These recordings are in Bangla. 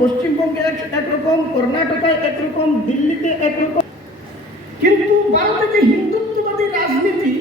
পশ্চিমবঙ্গে একরকম, কর্ণাটকায় একরকম, দিল্লিতে একরকম। কিন্তু ভারতে যে হিন্দুত্ববাদী রাজনীতি,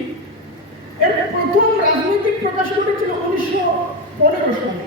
এর প্রথম রাজনৈতিক প্রকাশ ঘটেছিল 1915 সালে।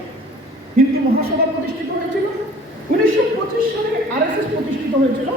হিন্দু মহাসভা প্রতিষ্ঠিত হয়েছিল। 1925 সালে আরএসএস প্রতিষ্ঠিত হয়েছিল।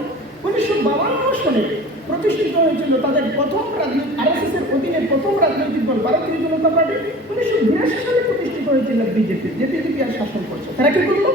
1952 সালে প্রতিষ্ঠিত হয়েছিল তাদের প্রথম রাজনৈতিক, আরএসএস এর অধীনে প্রথম রাজনৈতিক দল ভারতীয় জনতা পার্টি। 1982 সালে প্রতিষ্ঠিত হয়েছিল বিজেপি, যে বিজেপি আর শাসন করছে। তারা কি করলো?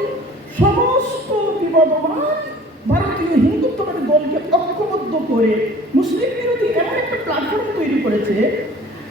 সমস্ত বিবাদমান ভারতীয় হিন্দুত্ববাদী দলকে ঐক্যবদ্ধ করে মুসলিম বিরোধী এমন একটা প্ল্যাটফর্ম তৈরি করেছে।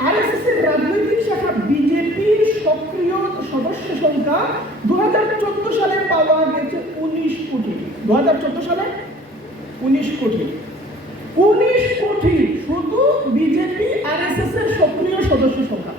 আরএসএস এর রাজনৈতিক শাখা বিজেপির সক্রিয় সদস্য সংখ্যা 2014 সালে পাওয়া গেছে 19 কোটি। 2014 সালে 19 কোটি। 19 কোটি শুধু বিজেপি আরএসএস এর সক্রিয় সদস্য সংখ্যা।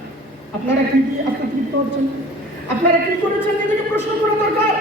আপনারা কি আত্মতৃপ্ত হচ্ছেন? আপনারা কি করেছেন? নিজেকে প্রশ্ন করা দরকার।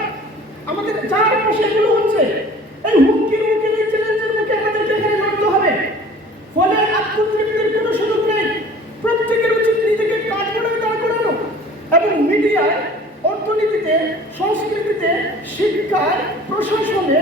আমাদের চারপাশে এগুলো হচ্ছে। এই হুমকির মুখে, এই চ্যালেঞ্জের মুখে আমাদেরকে এখানে লড়তে হবে। ফলে আত্মতৃপ্তির কোনো সুযোগ নেই। প্রত্যেকের উচিত নিজেকে কাজ করে দাঁড় করানো এবং মিডিয়ায়, অর্থনীতিতে, সংস্কৃতিতে, শিক্ষায়, প্রশাসনে,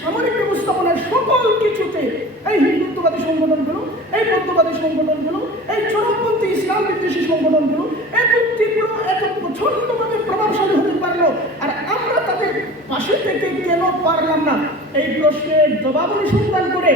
সামরিক ব্যবস্থাপনার সকল কিছুতে এই হিন্দুত্ববাদী সংগঠনগুলো, এই বৌদ্ধবাদী সংগঠনগুলো, এই চরমপন্থী ইসলাম বিদ্বেষী সংগঠনগুলো এত তীব্র, এত প্রচন্ডভাবে প্রভাবশালী হতে পারলো, আর আমরা তাদের পাশে থেকে কেন পারলাম না? এই প্রশ্নের জবাব অনুসন্ধান করে,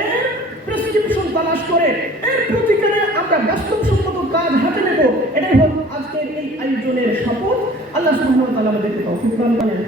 এর প্রেসক্রিপশন তালাশ করে, এর প্রতিকারে আমরা বাস্তবসম্মত কাজ হাতে নেব। এটাই হল আজকের এই আয়োজনের শপথ। আল্লাহ সুবহানাহু ওয়া তাআলা আমাদেরকে তৌফিক দান করেন।